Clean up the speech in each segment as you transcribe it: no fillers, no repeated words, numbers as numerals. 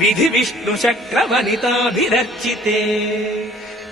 विधि विष्णुशक्रवनिताभिरर्चिते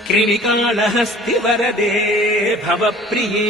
कृणिकाळहस्ति वरदे भवप्रिये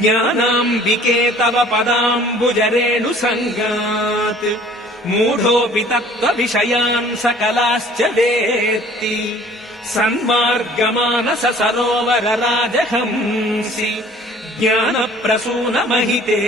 ज्ञानाम्बिके तव पदाम्बुजरेणुसङ्गात् मूढोऽपि तत्त्वविषयान् सकलाश्च वेत्ति सन्मार्गमानस सरोवर राजहंसि ज्ञानप्रसूनमहिते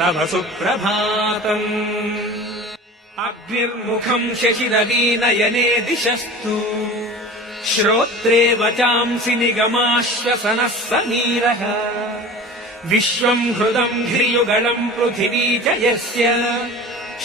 तव सुप्रभातम् अग्निर्मुखम् शशिरवीनयने दिशस्तु श्रोत्रे वचांसि निगमाश्वसनः समीरः विश्वम् हृदम् ह्रियुगलम् पृथिवी च यस्य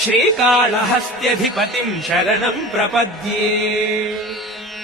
श्रीकाళहस्त्यधिपतिम् शरणम् प्रपद्ये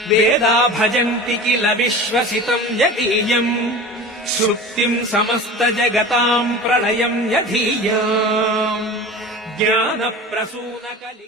वेदा भजन्ति किल विश्वसितम् यदीयम् सुप्तिम् समस्तजगताम् प्रलयम् यधीयाम् ज्ञानप्रसूनकलि